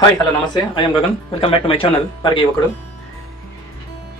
Hi, hello, namaste. I am Gagan. Welcome back to my channel, Pargi Vakadu.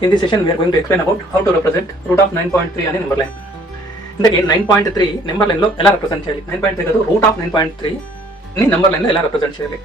In this session, we are going to explain about how to represent root of 9.3 అనే number line. ఇంతకీ 9.3 number లైన్లో ఎలా represent చేయాలి? 9.3 కాదు, root of 9.3 ని number లైన్లో ఎలా represent చేయాలి?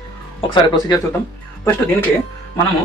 ఒకసారి ప్రొసీజర్ చూద్దాం. ఫస్ట్ దీనికి మనము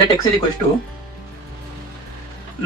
లెట్ x ఈక్వల్స్ టు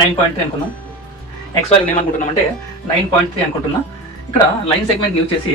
9.3 అనుకున్నాం. x వాల్యూ ఏమనుకుంటున్నాం అంటే 9.3 అనుకుంటున్నా. ఇక్కడ లైన్ సెగ్మెంట్ యూజ్ చేసి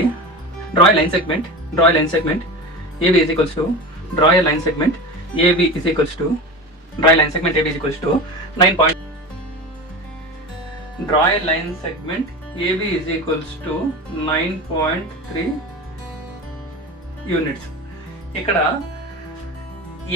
draw line segment AB is equals to draw a line segment AB is equals to draw a line segment AB is equals to 9. Draw a line segment AB is equals to 9.3 units. ఇక్కడ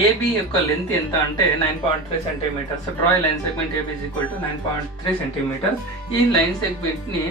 AB యొక్క length ఎంత అంటే 9.3 centimetres. Draw line segment AB is equal to 9.3 centimetres. ఈ line సెగ్మెంట్ని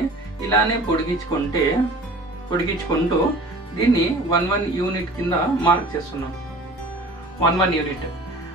ఇలానే పొడిగించుకుంటూ దీన్ని 1 unit కింద మార్క్ చేస్తున్నాం. 1 యూనిట్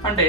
అంటే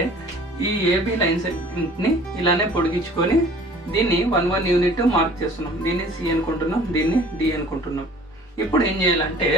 ఈ ఏబీ లైన్ సెగ్మెంట్ని ఇలానే పొడిగించుకొని దీన్ని 1 యూనిట్ మార్క్ చేస్తున్నాం. దీన్ని సి అనుకుంటున్నాం, దీన్ని డి అనుకుంటున్నాం. ఇప్పుడు ఏం చేయాలంటే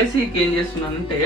ఏసీకి ఏం చేస్తున్నానంటే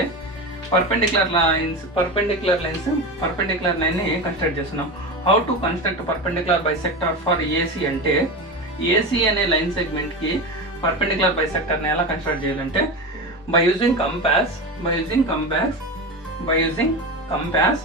పర్పెండిక్యులర్ లైన్ని కన్స్ట్రక్ట్ చేస్తున్నాం. How to construct perpendicular bisector for AC అంటే ఏసీ అనే లైన్ సెగ్మెంట్కి పర్పెండిక్యులర్ బైసెక్టర్ని ఎలా కన్స్ట్రక్ట్ చేయాలంటే by using compass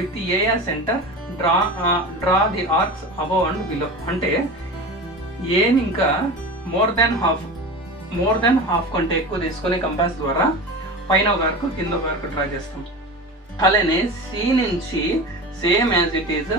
with a as centre draw the arcs above and below. అంటే ఏని ఇంకా మోర్ దెన్ హాఫ్ కంటే ఎక్కువ తీసుకొని కంపాస్ ద్వారా పైన ఒక ఆర్క్ కింద ఒక ఆర్క్ డ్రా చేస్తాం. అలానే సి నుంచి సేమ్ యాజ్ ఇట్ ఈజ్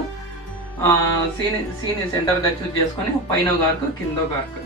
సీని సెంటర్గా చూజ్ చేసుకొని పైన ఒక ఆర్క్ కింద ఒక ఆర్క్.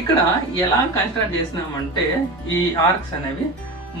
ఇక్కడ ఎలా కన్స్ట్రక్ట్ చేసినామంటే ఈ ఆర్క్స్ అనేవి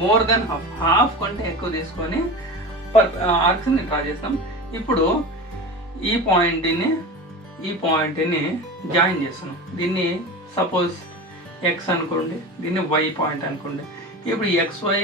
మోర్ దెన్ హాఫ్ కంటే ఎక్కువ తీసుకొని ఆర్క్స్ని డ్రా చేస్తాం. ఇప్పుడు ఈ పాయింట్ని జాయిన్ చేస్తున్నాం. దీన్ని సపోజ్ ఎక్స్ అనుకోండి, దీన్ని వై పాయింట్ అనుకోండి. ఇప్పుడు ఎక్స్వై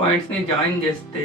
పాయింట్స్ని జాయిన్ చేస్తే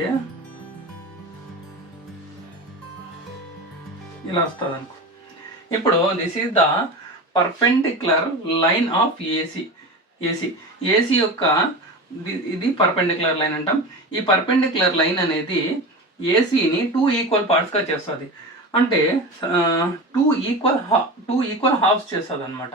ఇలా వస్తుంది అనుకో. ఇప్పుడు this is the perpendicular line of AC యొక్క ఇది పర్పెండిక్యులర్ లైన్ అంటాం. ఈ పర్పెండిక్యులర్ లైన్ అనేది ఏసీని 2 ఈక్వల్ పార్ట్స్గా చేస్తుంది. అంటే 2 ఈక్వల్ హాఫ్స్ చేస్తుంది అనమాట.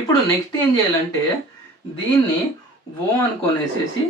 ఇప్పుడు నెక్స్ట్ ఏం చేయాలంటే దీన్ని ఓ అనుకొనేసేసి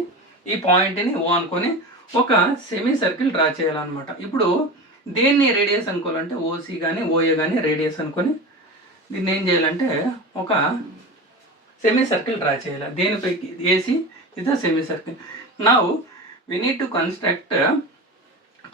ఈ పాయింట్ని ఓ అనుకొని ఒక సెమీ సర్కిల్ డ్రా చేయాలన్నమాట. ఇప్పుడు దేన్ని రేడియస్ అనుకోవాలంటే ఓసీ కానీ ఓఏ కానీ రేడియస్ అనుకొని దీన్ని ఏం చేయాలంటే ఒక సెమీ సర్కిల్ డ్రా చేయాలి. దేనిపైకి AC is the semi circle. Now we need to construct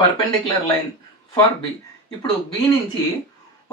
perpendicular line for B. ఇప్పుడు బి నుంచి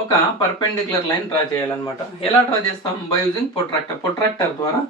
ఒక పర్పెండిక్యులర్ లైన్ డ్రా చేయాలన్నమాట. ఎలా డ్రా చేస్తాం? బై యూజింగ్ ప్రొట్రాక్టర్ ద్వారా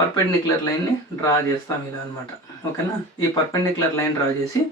పర్పెండిక్యులర్ లైన్ని డ్రా చేస్తాం ఇలా అనమాట. ఓకేనా? ఈ పర్పెండిక్యులర్ లైన్ డ్రా చేసి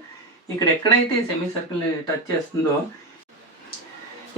ఇక్కడ ఎక్కడైతే సెమీ సర్కిల్ని టచ్ చేస్తుందో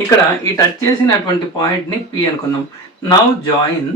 ఇక్కడ ఈ టచ్ చేసినటువంటి పాయింట్ని పి అనుకుందాం. Now join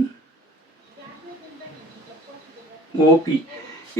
OP.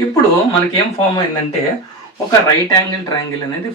ఇప్పుడు మనకేం ఫామ్ అయిందంటే ఒక రైట్ యాంగిల్ ట్రయాంగిల్ అనేది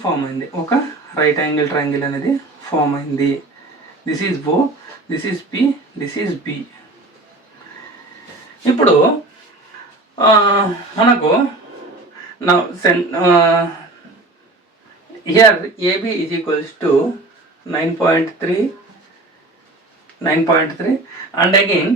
ఫామ్ అయింది. This is O, this is P, this is B. ఇప్పుడు మనకు నా here AB is equals to 9.3 and again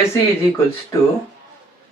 AC is equals to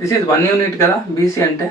this is 1 unit కదా BC అంటే.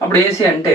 అప్పుడు AC అంటే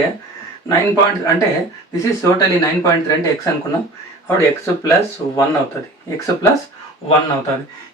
9 అంటే this is totally 9.3 అంటే x అనుకున్నాం. అప్పుడు x ప్లస్ 1 అవుతుంది.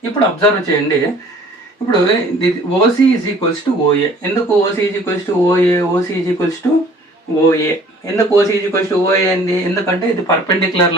ఇప్పుడు అబ్జర్వ్ చేయండి. ఇప్పుడు OC is equals to OA. ఎందుకు OC is equals to OA? OC is equals to OA. ఎందుకు ఓసీ ఈక్వల్స్ టు ఓఏ అండి? ఎందుకంటే ఇది పర్పెండిక్యులర్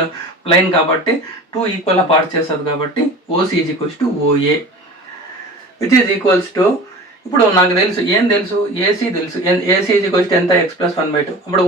లైన్ కాబట్టి 2 ఈక్వల్ పార్ట్ చేస్తుంది కాబట్టి OC equals to OA which is equals to, ఇప్పుడు నాకు తెలుసు ఏం తెలుసు, ఏసీ తెలుసు. ఏసీ ఈక్వల్స్ టు ఎంత? X plus 1/2. అప్పుడు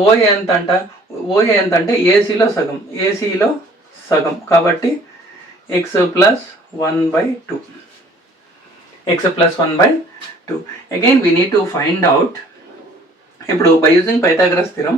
ఓఏ ఎంత అంటే ఏసీలో సగం కాబట్టి x plus 1/2. Again we need to find out. ఇప్పుడు by using Pythagoras theorem,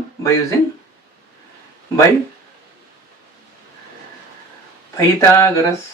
Pythagoras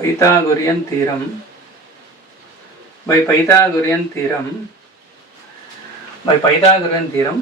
Pythagorean theorem by Pythagorean theorem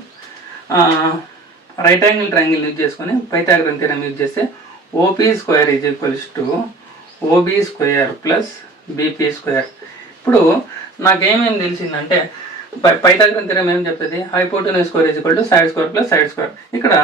right angle triangle use చేసుకొని పైథాగోరియన్ థీరం యూజ్ చేస్తే OP square is equals to OB square plus BP square. ఇప్పుడు నాకేమేమి తెలిసిందంటే Pythagorean theorem ఏం చెప్తుంది, hypotenuse square is equal to side square plus side square. ఇక్కడ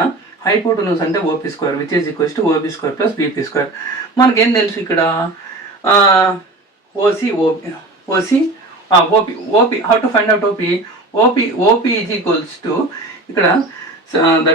hypotenuse అంటే OP square which is equals to OB square plus BP square. మనకేం తెలుసు ఇక్కడ OC how to find out OP is equals to ఇక్కడ the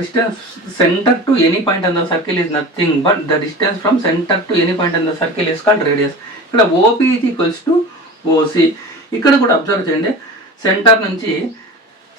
distance center to any point on the circle is nothing but the distance from center to any point on the circle is called radius. ఇక్కడ OP is equals to OC. ఇక్కడ కూడా observe చేయండి, centre నుంచి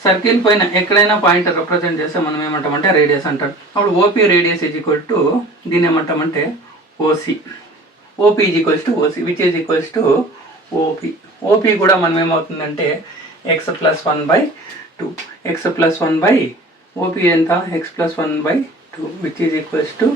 circle పైన ఎక్కడైనా point represent చేస్తే మనం ఏమంటామంటే రేడియస్ అంటాం. అప్పుడు OP radius is equal to దీన్ని ఏమంటామంటే OC. OP is equals to OC which is equals to OP. OP కూడా మనం ఏమవుతుందంటే x plus 1/2 x plus 1 OP ఎంత x plus 1/2 which is equals to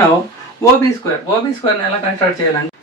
now OB square. OB స్క్వేర్ని ఎలా construct చేయాలంటే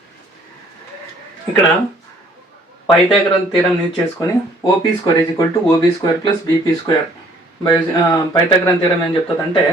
ఇక్కడ పైథాగోరన్ థీరం యూజ్ చేసుకొని OP square is equal to OB square plus BP square. Pythagorean theorem ఏం చెప్తుందంటే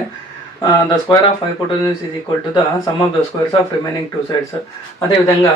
the square of hypotenuse is equal to the sum of the squares of remaining 2 sides. అదేవిధంగా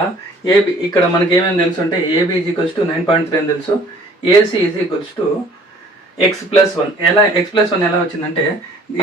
AB ఇక్కడ మనకి ఏమేమి తెలుసు అంటే AB is equals to 9.3 అని తెలుసు. AC is equals to x plus 1. ఎలా ఎక్స్ ప్లస్ 1 ఎలా వచ్చిందంటే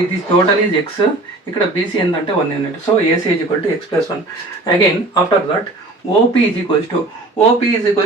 ఇది టోటల్ ఈజ్ ఎక్స్, ఇక్కడ బీసీ ఏంటంటే 1 unit. So AC is equal to x plus 1. Again after that OP is equals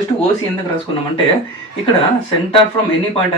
to OC ఎందుకు రాసుకున్నామంటే ఇక్కడ centre from any point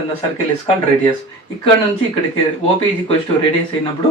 on the circle is called radius. ఇక్కడ నుంచి ఇక్కడికి OP is equals to radius అయినప్పుడు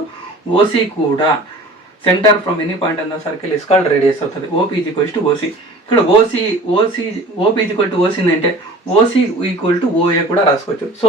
OC కూడా centre from any point on the circle is called radius అవుతుంది. OP is equals to OC. ఇక్కడ OP is equal to OC అంటే OC equal to OA కూడా రాసుకోవచ్చు. So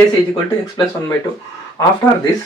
AC is equal to x plus 1/2. After this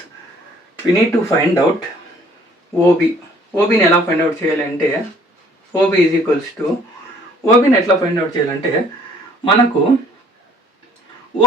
we need to find out ఓబీని ఎలా find out చేయాలంటే OB is equals to ఓబీని ఎట్లా find out చేయాలంటే మనకు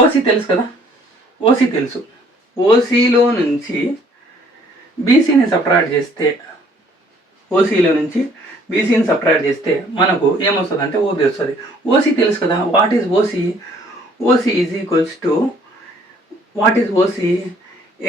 ఓసీ తెలుసు కదా, ఓసీ తెలుసు. ఓసీలో నుంచి బీసీని సపరేట్ చేస్తే మనకు ఏమొస్తుంది అంటే ఓబీ వస్తుంది. ఓసీ తెలుసు కదా, what is OC? OC is equals to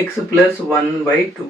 x plus 1/2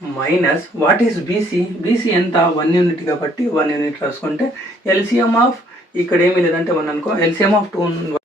minus what is BC? BC ఎంత 1 యూనిట్ కాబట్టి 1 యూనిట్ రాసుకుంటే ఎల్సిఎం ఆఫ్ ఇక్కడ ఏమీ లేదంటే 1 అనుకో. ఎల్సిఎం ఆఫ్ 2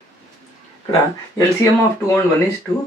ఇక్కడ LCM of 2 and 1 is 2.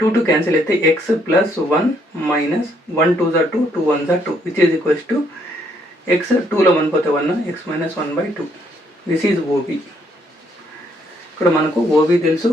2 cancel అయితే x plus 1 minus 1 2s are 2 2 1s are 2 which is equals to x 2లో 1 పోతే 1 x minus 1/2. This is OB. ఇక్కడ మనకు ఓబీ తెలుసు,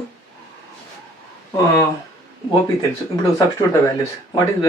ఓపీ తెలుసు. ఇప్పుడు substitute the values. What is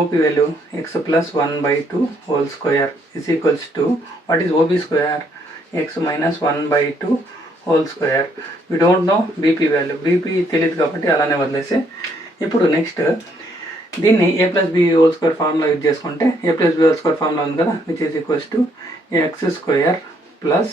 OP value? X plus 1/2 whole square is equals to what is OB square? X minus 1/2 whole square. We don't know BP value, BP తెలియదు కాబట్టి అలానే వదిలేసి ఇప్పుడు నెక్స్ట్ దీన్ని A plus B whole square formula use చేసుకుంటే A plus B whole square formula ఉంది కదా which is equals to x square plus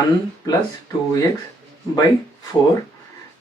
1 plus 2x/4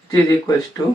which is equals to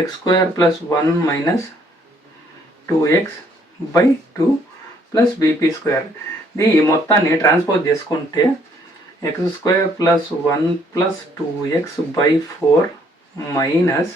x square plus 1 minus 2x/2 plus BP square. ఇది మొత్తాన్ని transpose చేసుకుంటే x square plus 1 plus 2x/4 minus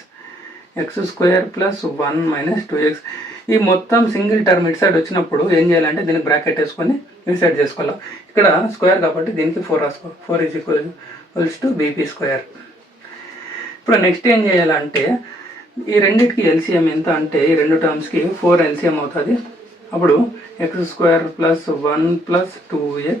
x square plus 1 minus 2x. ఈ మొత్తం single term ఇటు side వచ్చినప్పుడు ఏం చేయాలంటే దీనికి బ్రాకెట్ వేసుకొని రీసెట్ చేసుకోవాలి. ఇక్కడ స్క్వేర్ కాబట్టి దీనికి 4 రాసుకో. 4 is equals to BP square. ఇప్పుడు నెక్స్ట్ ఏం చేయాలంటే ఈ రెండింటికి ఎల్సిఎం ఎంత అంటే ఈ రెండు టర్మ్స్కి 4 ఎల్సిఎం అవుతుంది. అప్పుడు X square plus 1 plus 2x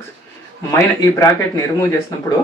ఈ బ్రాకెట్ని రిమూవ్ చేసినప్పుడు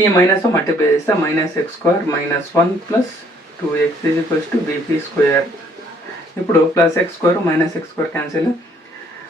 ఈ మైనస్ మల్టిప్లై చేస్తే minus x square minus 1 plus 2x is equals to BP square. ఇప్పుడు plus x square minus x square cancel,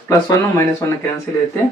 plus 1 minus 1 cancel అయితే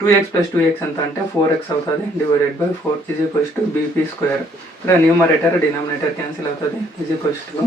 2x ప్లస్ 2x ఎంత అంటే 4x అవుతుంది divided by 4 is equals to BP square. ఇక్కడ numerator denominator cancel అవుతుంది is equals to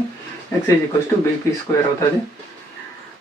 x is equals to BP square అవుతుంది.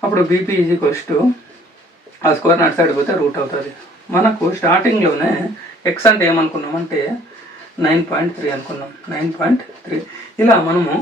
అప్పుడు BP is equals to ఆ square అటు సైడ్ పోతే రూట్ అవుతుంది. మనకు స్టార్టింగ్లోనే ఎక్స్ అంటే ఏమనుకున్నామంటే 9.3 అనుకున్నాం. 9.3 ఇలా మనము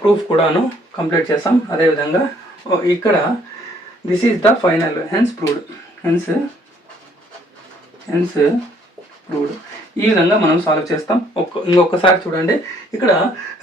ప్రూఫ్ కూడాను కంప్లీట్ చేస్తాం. అదేవిధంగా ఇక్కడ this is the final hence proved. Hence proved. ఈ విధంగా మనం సాల్వ్ చేస్తాం. ఇంకొకసారి చూడండి, ఇక్కడ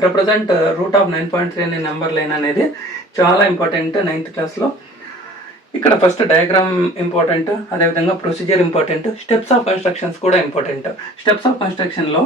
రిప్రజెంట్ రూట్ ఆఫ్ 9.3 అనే నెంబర్ లైన్ అనేది చాలా ఇంపార్టెంట్ 9th క్లాస్లో. ఇక్కడ ఫస్ట్ డయాగ్రామ్ ఇంపార్టెంట్, అదేవిధంగా procedure important, steps of constructions కూడా ఇంపార్టెంట్. స్టెప్స్ ఆఫ్ కన్స్ట్రక్షన్లో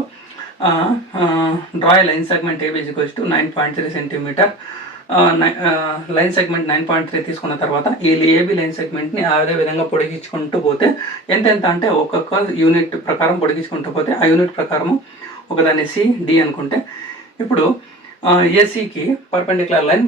draw line segment AB = 9.3 centimetre. Line segment 9.3 తీసుకున్న తర్వాత ఈ ఏబీ లైన్ సెగ్మెంట్ని అదే విధంగా పొడిగించుకుంటూ పోతే ఎంత అంటే ఒక్కొక్క యూనిట్ ప్రకారం పొడిగించుకుంటూ పోతే ఆ యూనిట్ ప్రకారము ఒకదాన్ని CD అనుకుంటే, ఇప్పుడు ఏసీకి పర్పెండిక్యులర్ లైన్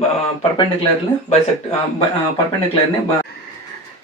పర్పెండిక్యులర్ని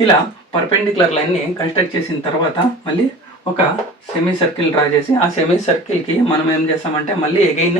ఇలా పర్పెండిక్యులర్ లైన్ని కన్స్ట్రక్ట్ చేసిన తర్వాత మళ్ళీ ఒక సెమీ సర్కిల్ డ్రా చేసి ఆ సెమీ సర్కిల్కి మనం ఏం చేస్తామంటే మళ్ళీ అగైన్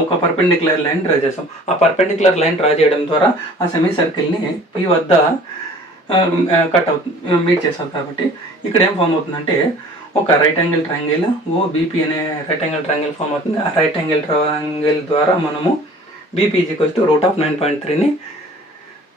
ఒక పర్పెండిక్యులర్ లైన్ డ్రా చేస్తాం. ఆ పర్పెండిక్యులర్ లైన్ డ్రా చేయడం ద్వారా ఆ సెమీ సర్కిల్ని P వద్ద కట్ అవుతుంది, మీట్ చేస్తారు. కాబట్టి ఇక్కడ ఏం ఫామ్ అవుతుందంటే ఒక రైట్ యాంగిల్ ట్రయాంగిల్ OBP అనే రైట్ యాంగిల్ ట్రయాంగిల్ ఫామ్ అవుతుంది. ఆ రైట్ యాంగిల్ ట్రయాంగిల్ ద్వారా మనము BP = రూట్ ఆఫ్ 9.3ని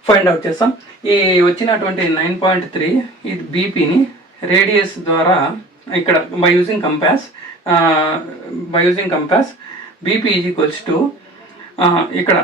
ఫైండ్ అవుట్ చేస్తాం. ఈ వచ్చినటువంటి 9.3 ఇది బీపీని రేడియస్ ద్వారా ఇక్కడ బై యూజింగ్ కంపాస్ BP = ఇక్కడ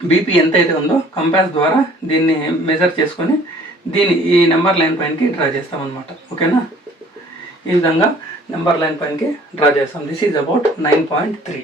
BP ఎంతైతే ఉందో కంపాస్ ద్వారా దీన్ని మెజర్ చేసుకొని ఈ నెంబర్ లైన్ పైనకి డ్రా చేస్తాం అనమాట. ఓకేనా? ఈ విధంగా నెంబర్ లైన్ పైనకి డ్రా చేస్తాం. This is about 9.3.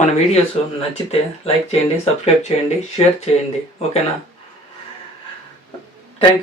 మన వీడియోస్ నచ్చితే లైక్ చేయండి, సబ్స్క్రైబ్ చేయండి, షేర్ చేయండి. ఓకేనా? Thank you.